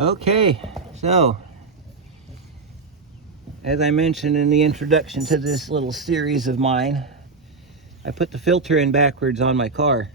Okay, so as I mentioned in the introduction to this little series of mine, I put the filter in backwards on my car.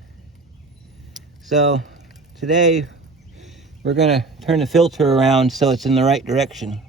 So today we're gonna turn the filter around so it's in the right direction.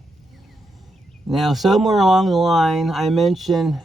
Now, somewhere along the line I mentioned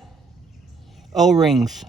O-rings.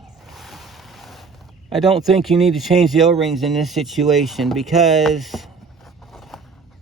I don't think you need to change the O-rings in this situation because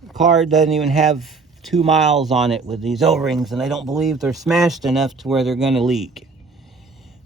the car doesn't even have 2 miles on it with these O-rings, and I don't believe they're smashed enough to where they're going to leak.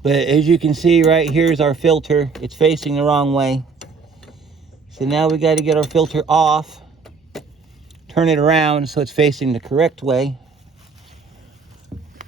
But as you can see, right here's our filter. It's facing the wrong way. So now we got to get our filter off, turn it around so it's facing the correct way,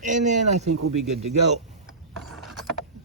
and then I think we'll be good to go.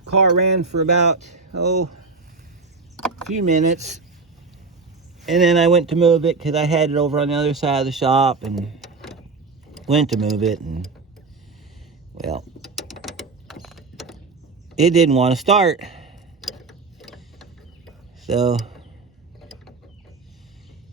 Car ran for about a few minutes, and then I went to move it because I had it over on the other side of the shop, and went to move it, and well, it didn't want to start. So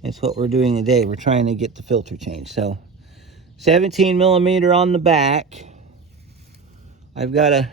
that's what we're doing today. We're trying to get the filter changed. So 17 millimeter on the back. I've got a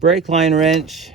brake line wrench,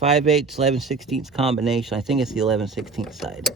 5/8, 11/16 combination. I think it's the 11/16 side.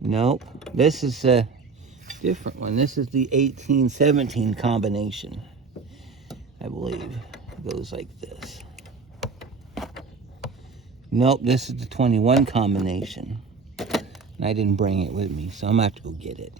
Nope, this is a different one. This is the 18/17 combination, I believe. It goes like this. Nope, this is the 21 combination. And I didn't bring it with me, so I'm gonna have to go get it.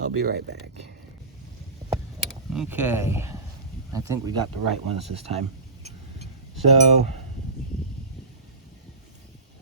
I'll be right back. Okay, I think we got the right ones this time. So,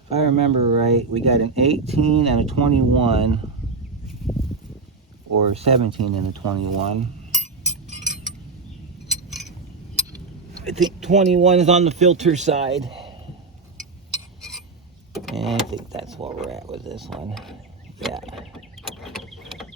if I remember right, we got an 18 and a 21, or 17 and a 21. I think 21 is on the filter side. And I think that's where we're at with this one.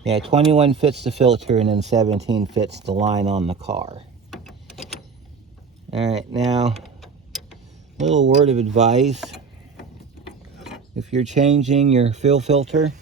Yeah, 21 fits the filter, and then 17 fits the line on the car. All right, now, a little word of advice. If you're changing your fuel filter,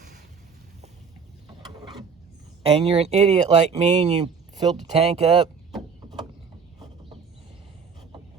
and you're an idiot like me and you filled the tank up,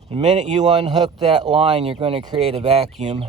the minute you unhook that line, you're going to create a vacuum.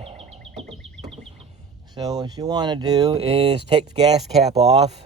So what you want to do is take the gas cap off.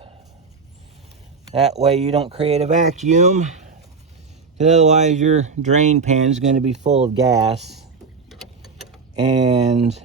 That way you don't create a vacuum. Because otherwise your drain pan is going to be full of gas. And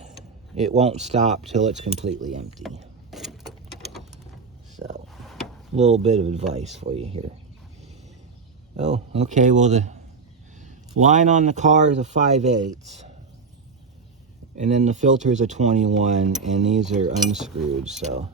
it won't stop till it's completely empty. So, a little bit of advice for you here. Oh, okay, well the line on the car is a 5/8. And then the filter is a 21, and these are unscrewed, so.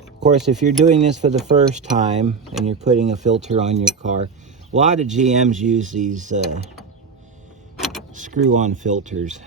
Of course, if you're doing this for the first time and you're putting a filter on your car, a lot of GMs use these screw-on filters.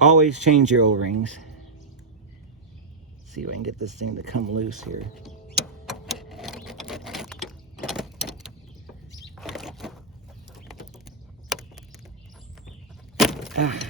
Always change your O-rings. See if I can get this thing to come loose here.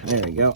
There we go.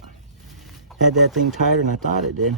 Had that thing tighter than I thought it did.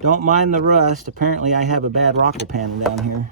Don't mind the rust. Apparently I have a bad rocker panel down here.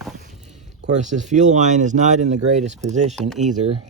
Of course, this fuel line is not in the greatest position either.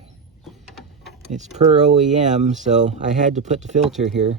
It's per OEM, so I had to put the filter here.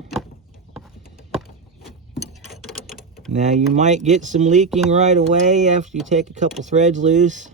Now you might get some leaking right away after you take a couple threads loose.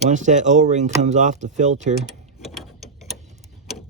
Once that O-ring comes off the filter,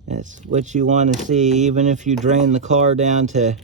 that's what you want to see. Even if you drain the car down to,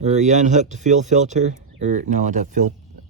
or you unhook the fuel filter, or no,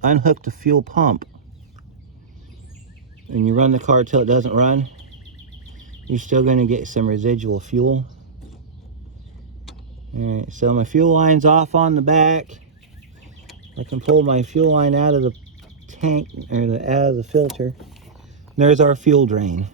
unhook the fuel pump, and you run the car till it doesn't run, you're still going to get some residual fuel. All right, so my fuel line's off on the back. I can pull my fuel line out of the tank, or out of the filter. There's our fuel drain.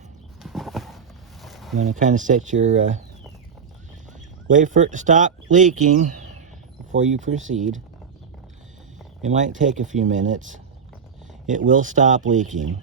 I'm going to kind of set your, wait for it to stop leaking before you proceed. It might take a few minutes. It will stop leaking.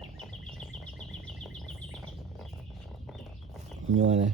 And you want to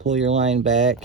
pull your line back.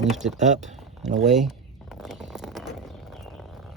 Lift it up and away.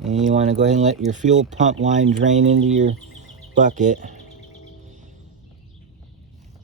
And you want to go ahead and let your fuel pump line drain into your bucket.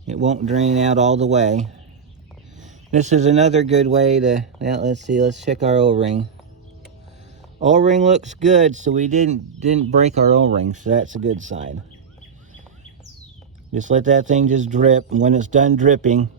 It won't drain out all the way. This is another good way to, well, let's see, let's check our O-ring. O-ring looks good, so we didn't break our O-ring, so that's a good sign. Just let that thing just drip, and when it's done dripping,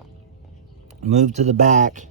move to the back,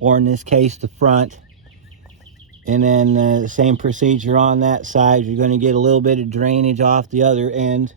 or in this case, the front. And then the same procedure on that side. You're going to get a little bit of drainage off the other end.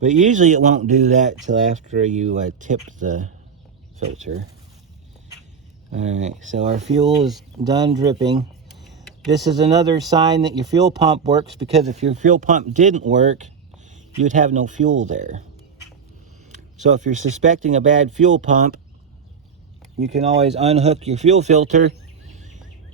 But usually it won't do that till after you tip the filter. Alright, so our fuel is done dripping. This is another sign that your fuel pump works, because if your fuel pump didn't work, you'd have no fuel there. So if you're suspecting a bad fuel pump, you can always unhook your fuel filter,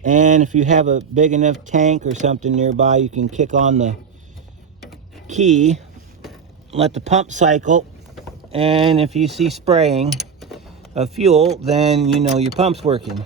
and if you have a big enough tank or something nearby, you can kick on the key, let the pump cycle, and if you see spraying of fuel, then you know your pump's working.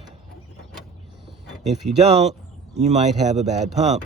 If you don't, you might have a bad pump.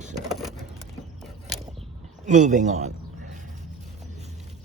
So, moving on.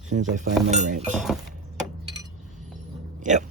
As soon as I find my wrench. Yep.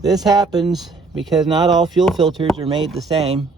This happens because not all fuel filters are made the same.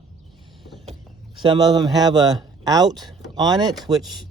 Some of them have a out on it, which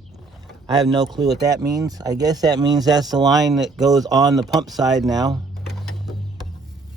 I have no clue what that means. I guess that means that's the line that goes on the pump side now.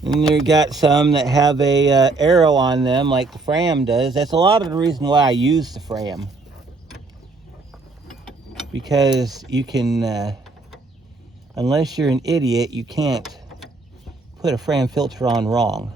And you got some that have a arrow on them, like the Fram does. That's a lot of the reason why I use the Fram. Because you can, unless you're an idiot, you can't put a Fram filter on wrong.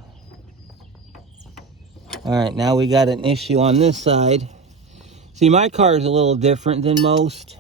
Alright, now we got an issue on this side. See, my car is a little different than most,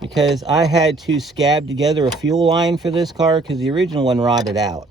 because I had to scab together a fuel line for this car because the original one rotted out.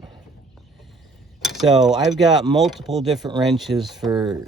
So I've got multiple different wrenches for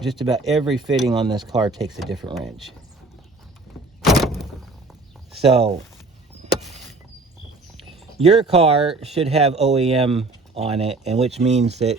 just about every fitting on this car. Takes a different wrench. So your car should have OEM on it, and which means that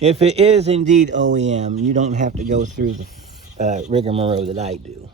if it is indeed OEM, you don't have to go through the rigmarole that I do.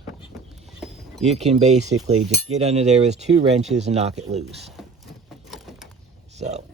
You can basically just get under there with 2 wrenches and knock it loose. So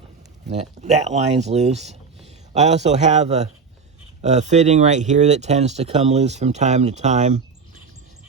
that line's loose. I also have a fitting right here that tends to come loose from time to time.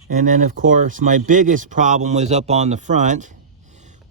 And then, of course, my biggest problem was up on the front,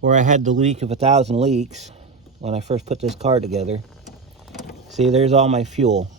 where I had the leak of 1,000 leaks when I first put this car together. See, there's all my fuel.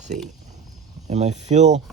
See, and my fuel,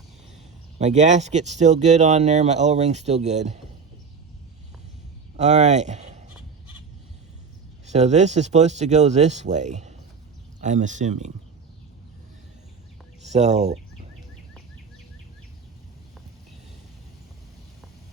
my gasket's still good on there, my O-ring's still good. Alright, so this is supposed to go this way, I'm assuming. So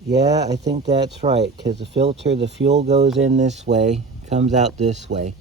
yeah, I think that's right, because the filter, the fuel goes in this way, comes out this way.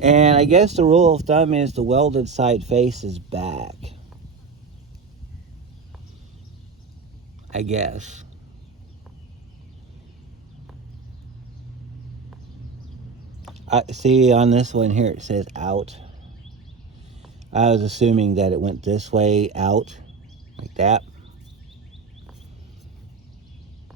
And I guess the rule of thumb is the welded side faces back. I guess. I see on this one here it says out. I was assuming that it went this way out, like that.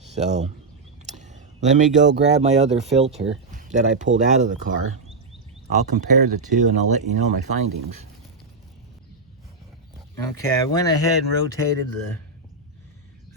So let me go grab my other filter that I pulled out of the car. I'll compare the two and I'll let you know my findings. Okay, I went ahead and rotated the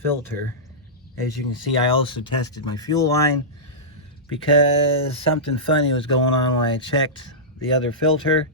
filter. As you can see, I also tested my fuel line because something funny was going on when I checked the other filter.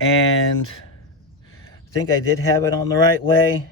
And I think I did have it on the right way,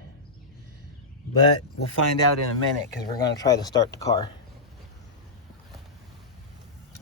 but we'll find out in a minute because we're going to try to start the car.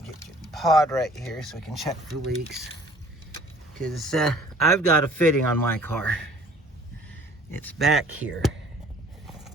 Get your pod right here so we can check for leaks, because I've got a fitting on my car. It's back here.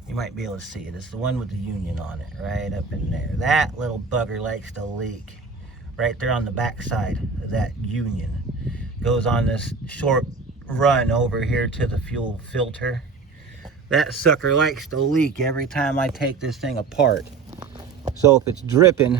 You might be able to see it. It's the one with the union on it, right up in there. That little bugger likes to leak right there on the back side of that union. Goes on this short run over here to the fuel filter. That sucker likes to leak every time I take this thing apart. So if it's dripping,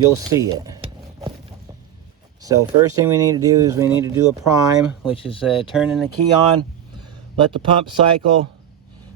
you'll see it. So first thing we need to do is we need to do a prime, which is turning the key on, let the pump cycle,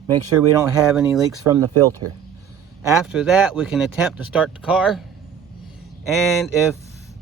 make sure we don't have any leaks from the filter. After that, we can attempt to start the car, and if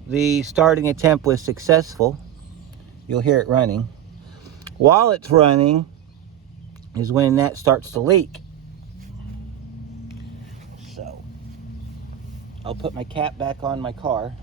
the starting attempt was successful, you'll hear it running. While it's running is when that starts to leak. So I'll put my cap back on my car,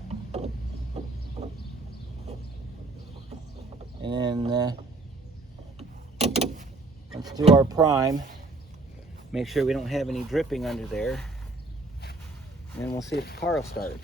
and then let's do our prime. Make sure we don't have any dripping under there, and then we'll see if the car will start.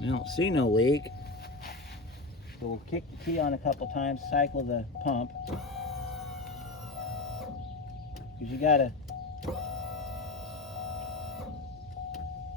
We don't see no leak, so we'll kick the key on a couple times, cycle the pump, because you gotta,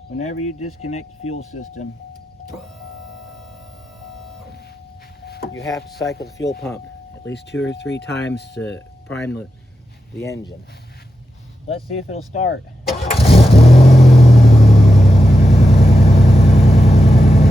whenever you disconnect the fuel system, you have to cycle the fuel pump at least 2 or 3 times to prime the engine. Let's see if it'll start.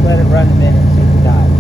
Let it run a minute and see if it dies.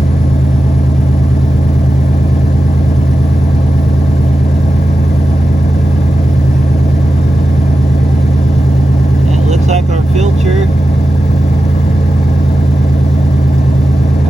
And it looks like our filter.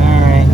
Alright.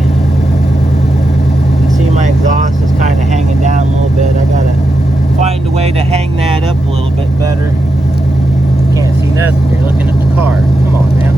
You can see my exhaust is kind of hanging down a little bit. I gotta find a way to hang that up a little bit better. Can't see nothing. You're looking at the car. Come on, man.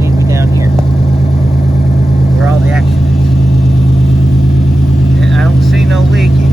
You need to be down here where all the action is. And I don't see no leaking.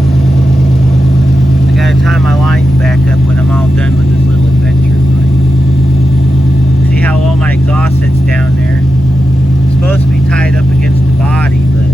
I gotta tie my lines back up when I'm all done with this little adventure of mine. See how all my exhaust sits down there? It's supposed to be tied up against the body, but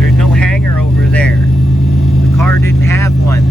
there's no hanger over there. The car didn't have one.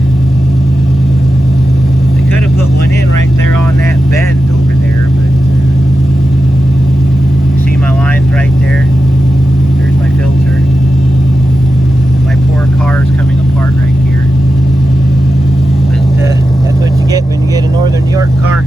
They could have put one in right there on that bend over there, but my lines right there. There's my filter. My poor car is coming apart right here. But that's what you get when you get a Northern New York car.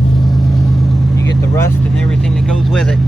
You get the rust and everything that goes with it.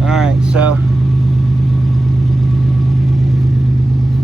Alright, so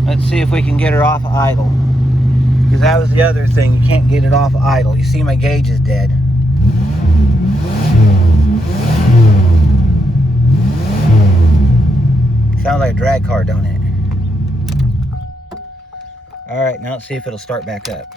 let's see if we can get her off of idle. Because that was the other thing. You can't get it off of idle. You see my gauge is dead. Sounds like a drag car, don't it? Alright, now let's see if it'll start back up.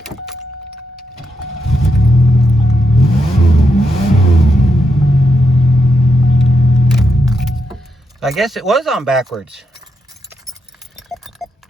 I guess it was on backwards.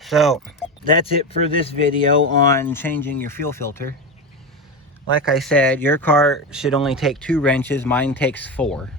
So, that's it for this video on changing your fuel filter. Like I said, your car should only take 2 wrenches. Mine takes 4.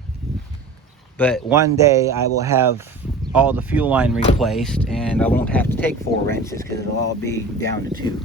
But one day I will have all the fuel line replaced, and I won't have to take 4 wrenches because it'll all be down to 2.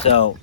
So,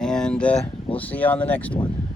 and we'll see you on the next one.